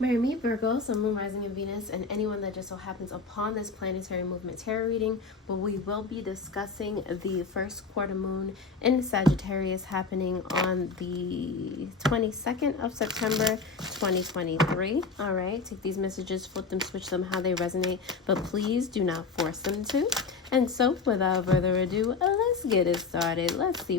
Marry me, Virgo, Sun, Moon, Rising, and Venus, and anyone that just so happens upon this planetary movement tarot reading. But we will be discussing the first quarter moon in Sagittarius happening on the 22nd of September, 2023. All right, take these messages, flip them, switch them how they resonate, but please do not force them to. And so, without further ado, let's get it started. Let's see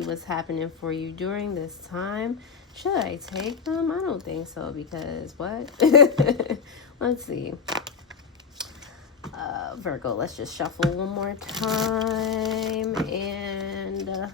what's happening for you during this time. Should I take them? I don't think so, because what? Let's see. Virgo, let's just shuffle one more time. And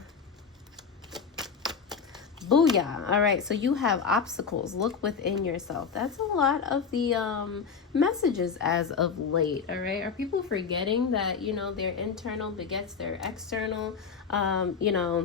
booyah. All right, so you have obstacles. Look within yourself. That's a lot of the messages as of late. All right, are people forgetting that, you know, their internal begets their external? You know,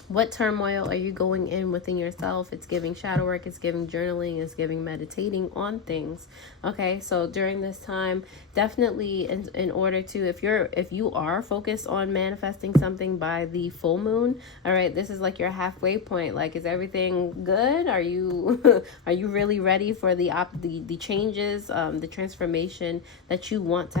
what turmoil are you going in within yourself? It's giving shadow work, it's giving journaling, it's giving meditating on things. Okay, so during this time, definitely in order to, if you are focused on manifesting something by the full moon, all right, this is like your halfway point. Like, is everything good? Are you are you really ready for the changes, the transformation that you want to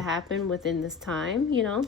happen within this time, you know?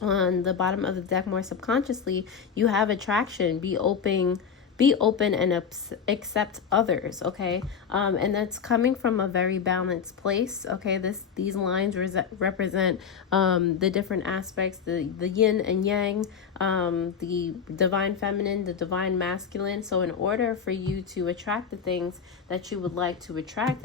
On the bottom of the deck, more subconsciously, you have attraction. Be open and accept others. Okay, and that's coming from a very balanced place. Okay, these lines represent the different aspects, the yin and yang, the divine feminine, the divine masculine. So in order for you to attract the things that you would like to attract,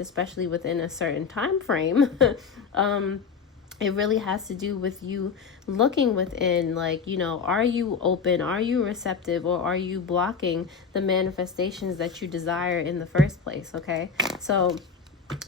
especially within a certain time frame, it really has to do with you looking within, like, you know, are you open, are you receptive, or are you blocking the manifestations that you desire in the first place? Okay, so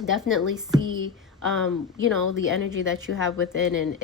definitely see, you know, the energy that you have within, and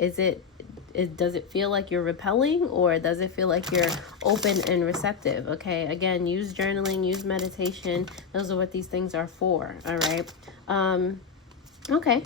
does it feel like you're repelling, or does it feel like you're open and receptive? Okay, again, use journaling, use meditation. Those are what these things are for. All right. Okay,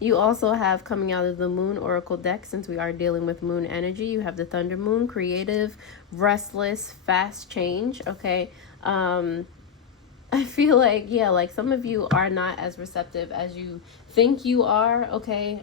you also have, coming out of the Moon Oracle deck, since we are dealing with moon energy, you have the Thunder Moon, creative, restless, fast change. Okay, I feel like, yeah, like some of you are not as receptive as you think you are. Okay,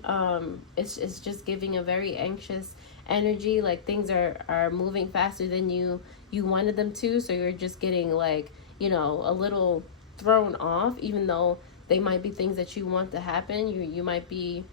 it's just giving a very anxious energy, like things are moving faster than you wanted them to, so you're just getting, like, you know, a little thrown off, even though they might be things that you want to happen. You might be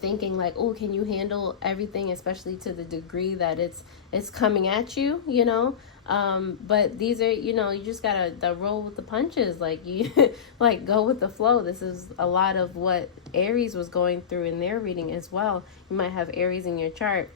thinking like, oh, can you handle everything, especially to the degree that it's coming at you, you know? But these are, you know, you just gotta roll with the punches, like you like go with the flow. This is a lot of what Aries was going through in their reading as well. You might have Aries in your chart.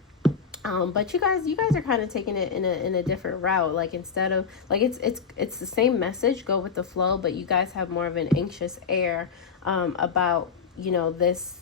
But you guys are kind of taking it in a different route. Like, instead of, like, it's the same message, go with the flow, but you guys have more of an anxious air about, you know, this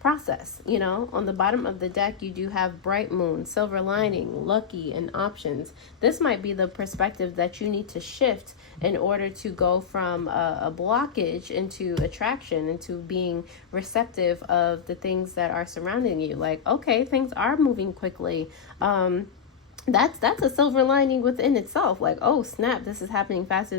process. You know, on the bottom of the deck, you do have bright moon, silver lining, lucky, and options. This might be the perspective that you need to shift in order to go from a blockage into attraction, into being receptive of the things that are surrounding you. Like, okay, things are moving quickly. That's a silver lining within itself. Like, oh snap, this is happening faster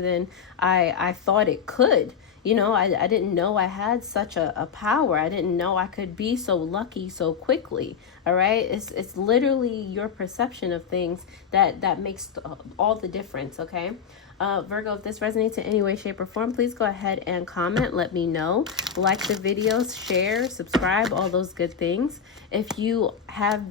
than I thought it could. You know, I didn't know I had such a power. I didn't know I could be so lucky so quickly. All right. It's literally your perception of things that makes all the difference. Okay. Virgo, if this resonates in any way, shape, or form, please go ahead and comment. Let me know. Like the videos, share, subscribe, all those good things. If you have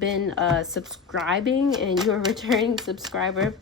been subscribing and you're a returning subscriber,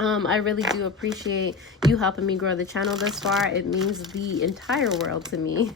I really do appreciate you helping me grow the channel this far. It means the entire world to me.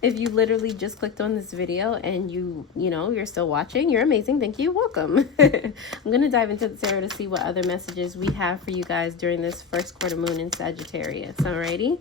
If you literally just clicked on this video and you're still watching, you're amazing. Thank you. Welcome. I'm going to dive into the tarot to see what other messages we have for you guys during this first quarter moon in Sagittarius. Alrighty.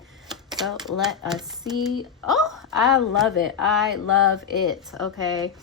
So let us see. Oh, I love it. I love it. Okay.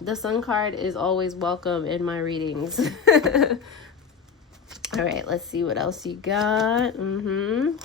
The Sun card is always welcome in my readings. All right, let's see what else you got.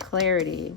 Clarity.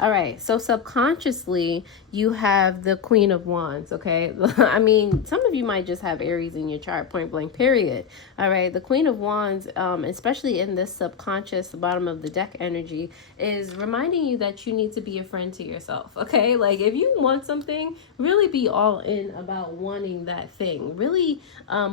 All right, so subconsciously, you have the Queen of Wands, okay? I mean, some of you might just have Aries in your chart, point blank, period. All right, the Queen of Wands, especially in this subconscious, the bottom of the deck energy, is reminding you that you need to be a friend to yourself, okay? Like, if you want something, really be all in about wanting that thing. Really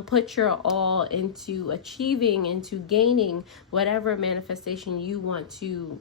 put your all into achieving, into gaining whatever manifestation you want to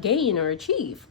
gain or achieve.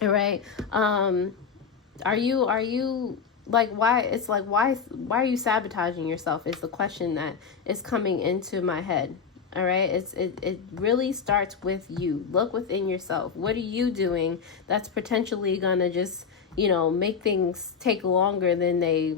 All right. Are you like, why are you sabotaging yourself is the question that is coming into my head. All right. It really starts with you. Look within yourself. What are you doing that's potentially gonna just, make things take longer than they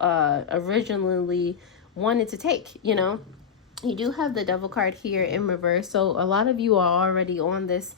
originally wanted to take, You do have the Devil card here in reverse. So a lot of you are already on this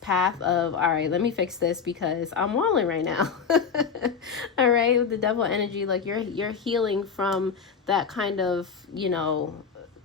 path of, all right, let me fix this because I'm walling right now. All right, with the Devil energy, like you're healing from that kind of,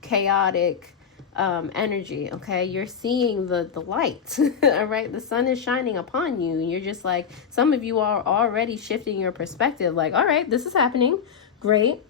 chaotic energy. Okay, you're seeing the light. All right, the sun is shining upon you. You're just like, some of you are already shifting your perspective. Like, all right, this is happening. Great.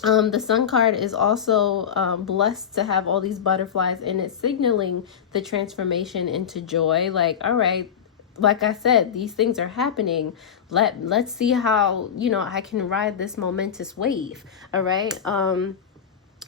The Sun card is also blessed to have all these butterflies, and it's signaling the transformation into joy. Like, all right, like I said, these things are happening. Let's see how, I can ride this momentous wave. All right. And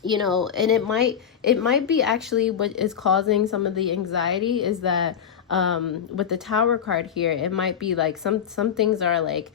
it might be actually what is causing some of the anxiety is that with the Tower card here, it might be like some things are like,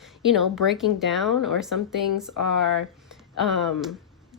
breaking down, or some things are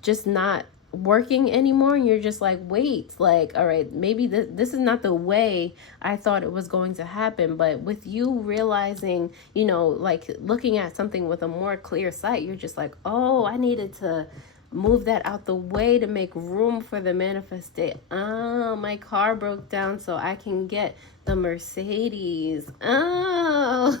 just not working anymore, and you're just like, wait, like, all right, maybe this is not the way I thought it was going to happen. But with you realizing, like looking at something with a more clear sight, you're just like, oh, I needed to move that out the way to make room for the manifestation. Oh, my car broke down so I can get the Mercedes. Oh,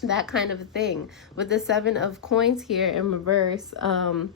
that kind of a thing. With the 7 of Coins here in reverse, I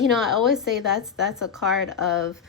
always say that's a card of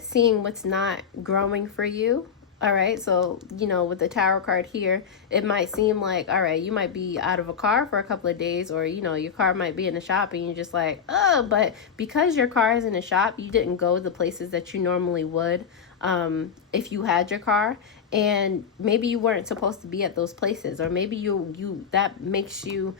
seeing what's not growing for you. All right, so with the Tower card here, it might seem like, all right, you might be out of a car for a couple of days, or your car might be in the shop and you're just like, oh, but because your car is in the shop, you didn't go the places that you normally would if you had your car. And maybe you weren't supposed to be at those places, or maybe you that makes you,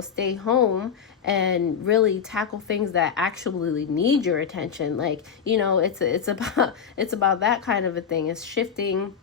stay home and really tackle things that actually need your attention. Like, it's about that kind of a thing. It's shifting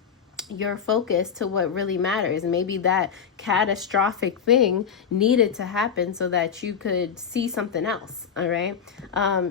your focus to what really matters. Maybe that catastrophic thing needed to happen so that you could see something else. All right.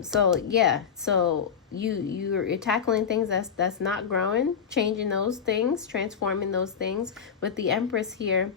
So you're tackling things that's not growing, changing those things, transforming those things. With the Empress here,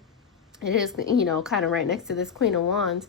it is, kind of right next to this Queen of Wands.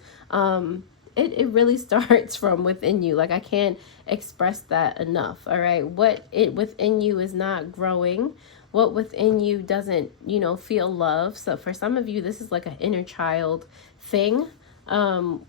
It really starts from within you. Like, I can't express that enough. All right. What within you is not growing. What within you doesn't, feel love. So for some of you, this is like an inner child thing. On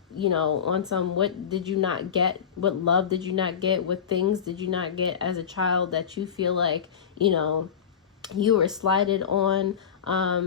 some, what did you not get? What love did you not get? What things did you not get as a child that you feel like, you were slighted on?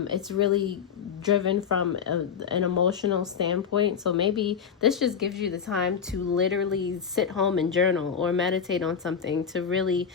It's really driven from an emotional standpoint. So maybe this just gives you the time to literally sit home and journal or meditate on something, to really,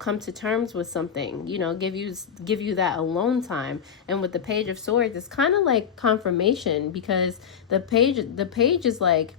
come to terms with something, give you that alone time. And with the Page of Swords, it's kind of like confirmation, because the page is like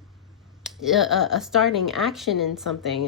a starting action in something,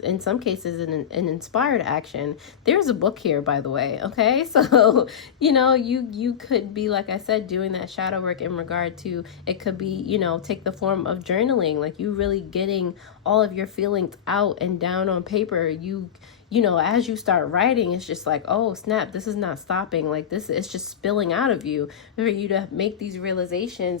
in some cases an inspired action. There's a book here, by the way. Okay, so you could be, like I said, doing that shadow work in regard to, it could be, take the form of journaling, like you really getting all of your feelings out and down on paper. As you start writing, it's just like, oh snap, this is not stopping. Like, this is just spilling out of you for you to make these realizations,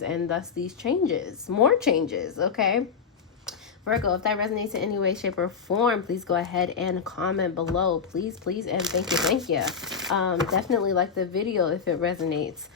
and thus these changes, more changes. Okay, Virgo, if that resonates in any way, shape, or form, please go ahead and comment below. Please, and thank you. Definitely like the video if it resonates.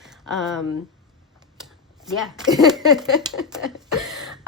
Yeah.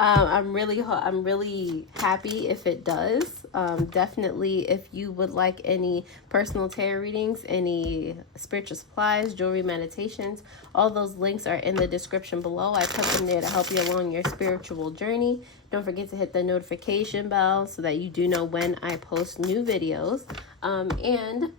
I'm really happy if it does. Definitely, if you would like any personal tarot readings, any spiritual supplies, jewelry, meditations, all those links are in the description below. I put them there to help you along your spiritual journey. Don't forget to hit the notification bell so that you do know when I post new videos. And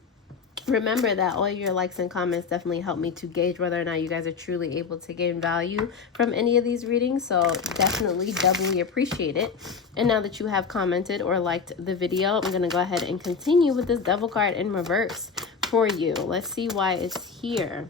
remember that all your likes and comments definitely help me to gauge whether or not you guys are truly able to gain value from any of these readings. So definitely doubly appreciate it. And now that you have commented or liked the video, I'm going to go ahead and continue with this Devil card in reverse for you. Let's see why it's here.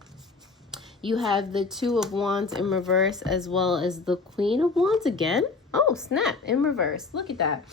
You have the Two of Wands in reverse as well as the Queen of Wands again. Oh, snap, in reverse. Look at that.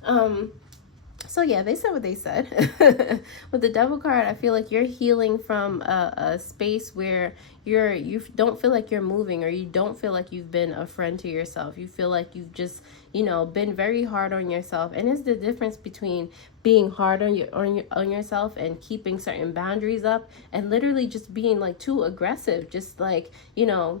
So yeah, they said what they said. With the Devil card, I feel like you're healing from a space where you don't feel like you're moving, or you don't feel like you've been a friend to yourself. You feel like you've just, you know, been very hard on yourself. And it's the difference between being hard on yourself and keeping certain boundaries up, and literally just being like too aggressive, just like, you know,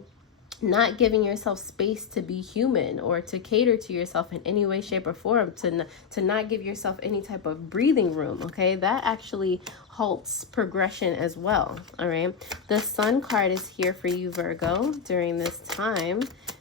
not giving yourself space to be human or to cater to yourself in any way, shape, or form, to not give yourself any type of breathing room, okay? That actually halts progression as well, all right? The Sun card is here for you, Virgo, during this time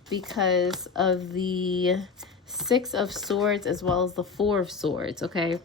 because of the Six of Swords as well as the Four of Swords, okay?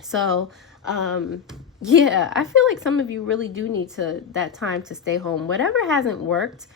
So, yeah, I feel like some of you really do need that time to stay home. Whatever hasn't worked,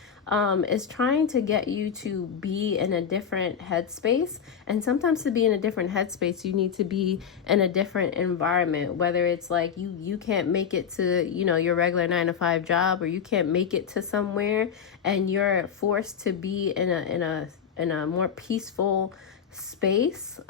is trying to get you to be in a different headspace. And sometimes to be in a different headspace, you need to be in a different environment, whether it's like you can't make it to, you know, your regular 9-to-5 job, or you can't make it to somewhere and you're forced to be in a more peaceful space,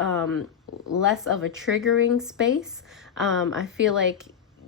less of a triggering space. I feel like,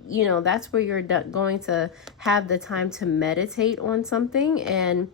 you know, that's where you're going to have the time to meditate on something. And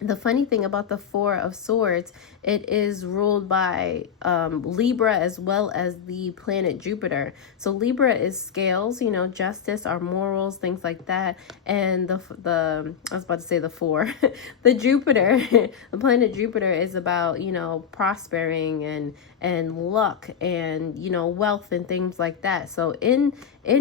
the funny thing about the Four of Swords, it is ruled by Libra as well as the planet Jupiter. So Libra is scales, you know, justice, our morals, things like that. And the I was about to say the four, the Jupiter, the planet Jupiter is about, you know, prospering and luck and, you know, wealth and things like that. So in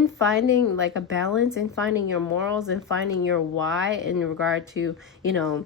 finding like a balance, in finding your morals and finding your why in regard to, you know,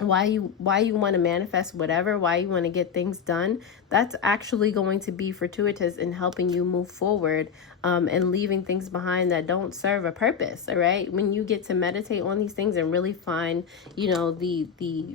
why you want to manifest whatever, why you want to get things done, that's actually going to be fortuitous in helping you move forward, and leaving things behind that don't serve a purpose. All right, when you get to meditate on these things and really find, you know, the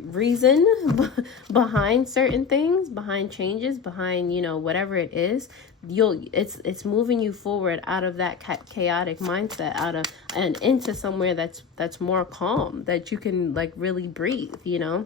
reason behind certain things, behind changes, behind, you know, whatever it is, it's moving you forward out of that chaotic mindset, out of and into somewhere that's more calm, that you can like really breathe, you know.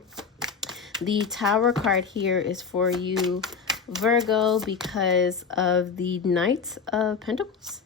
The Tower card here is for you, Virgo, because of the Knight of Pentacles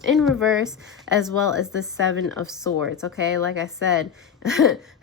in reverse, as well as the Seven of Swords. Okay, like I said,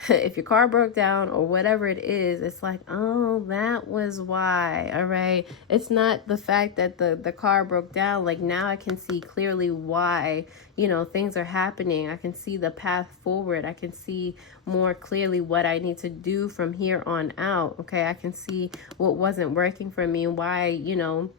if your car broke down or whatever it is, it's like, oh, that was why. All right, it's not the fact that the car broke down. Like, now I can see clearly why, you know, things are happening. I can see the path forward. I can see more clearly what I need to do from here on out. Okay, I can see what wasn't working for me and why, you know,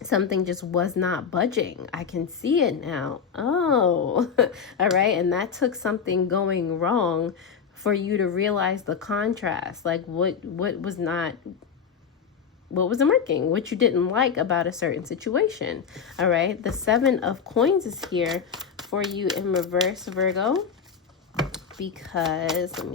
something just was not budging. I can see it now. Oh, all right. And that took something going wrong for you to realize the contrast, like what wasn't working, what you didn't like about a certain situation. All right. The Seven of Coins is here for you in reverse, Virgo, because let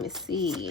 me see,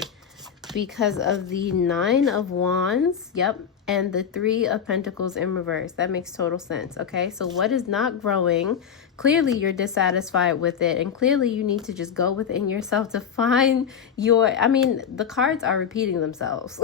because of the Nine of Wands. Yep. And the Three of Pentacles in reverse. That makes total sense. Okay, so what is not growing? Clearly you're dissatisfied with it, and clearly you need to just go within yourself to find your, I mean, the cards are repeating themselves.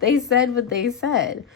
They said what they said.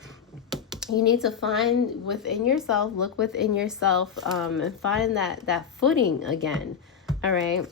You need to find within yourself, look within yourself, and find that footing again. All right.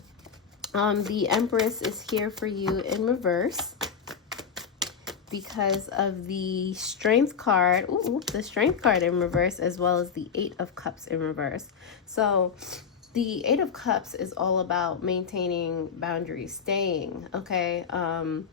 The Empress is here for you in reverse, because of the Strength card. Ooh, the Strength card in reverse, as well as the Eight of Cups in reverse. So the Eight of Cups is all about maintaining boundaries, staying, okay? And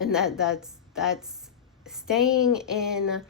that's That's staying in,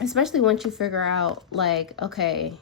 especially once you figure out, like, okay,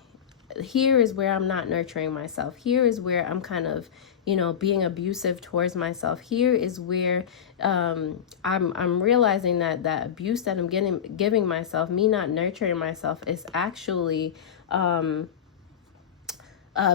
here is where I'm not nurturing myself. Here is where I'm kind of, you know, being abusive towards myself. Here is where I'm realizing that that abuse that I'm giving myself, me not nurturing myself, is actually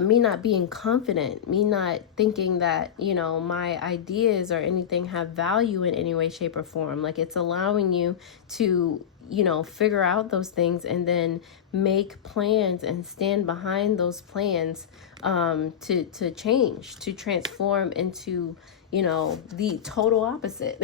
me not being confident, me not thinking that, you know, my ideas or anything have value in any way, shape, or form. Like, it's allowing you to, you know, figure out those things and then make plans and stand behind those plans to change, to transform into, you know, the total opposite.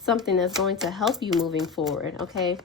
Something that's going to help you moving forward, okay?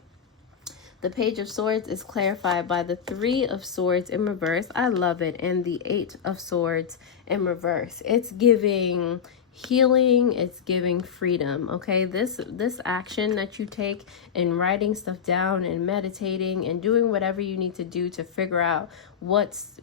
The Page of Swords is clarified by the Three of Swords in reverse. I love it. And the Eight of Swords in reverse. It's giving healing. It's giving freedom. Okay, this action that you take in writing stuff down and meditating and doing whatever you need to do to figure out what's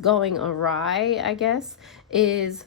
going awry, I guess, is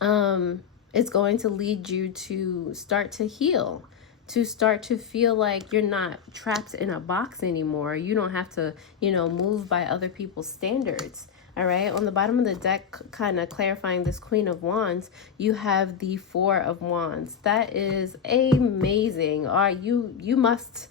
it's going to lead you to start to heal, to start to feel like you're not trapped in a box anymore. You don't have to, you know, move by other people's standards. All right. On the bottom of the deck, kind of clarifying this Queen of Wands, you have the Four of Wands. That is amazing. You must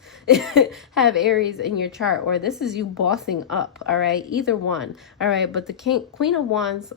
have Aries in your chart, or this is you bossing up. All right. Either one. All right. But the Queen of Wands,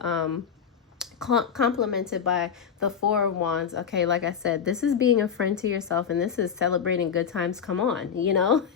complemented by the Four of Wands. Okay, like I said, this is being a friend to yourself, and this is celebrating good times. Come on, you know.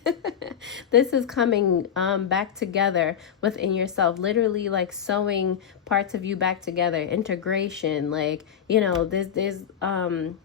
This is coming back together within yourself, literally like sewing parts of you back together, integration. Like, you know, there's I'm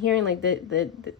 hearing like the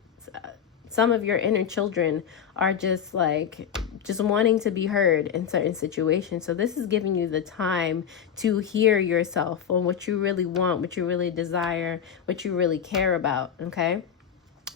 some of your inner children are just wanting to be heard in certain situations. So this is giving you the time to hear yourself on what you really want, what you really desire, what you really care about. Okay,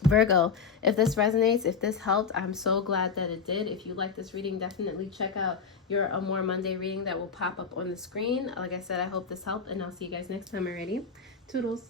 Virgo, if this resonates, if this helped, I'm so glad that it did. If you like this reading, definitely check out your Amore Monday reading that will pop up on the screen. Like I said, I hope this helped, and I'll see you guys next time already. Toodles.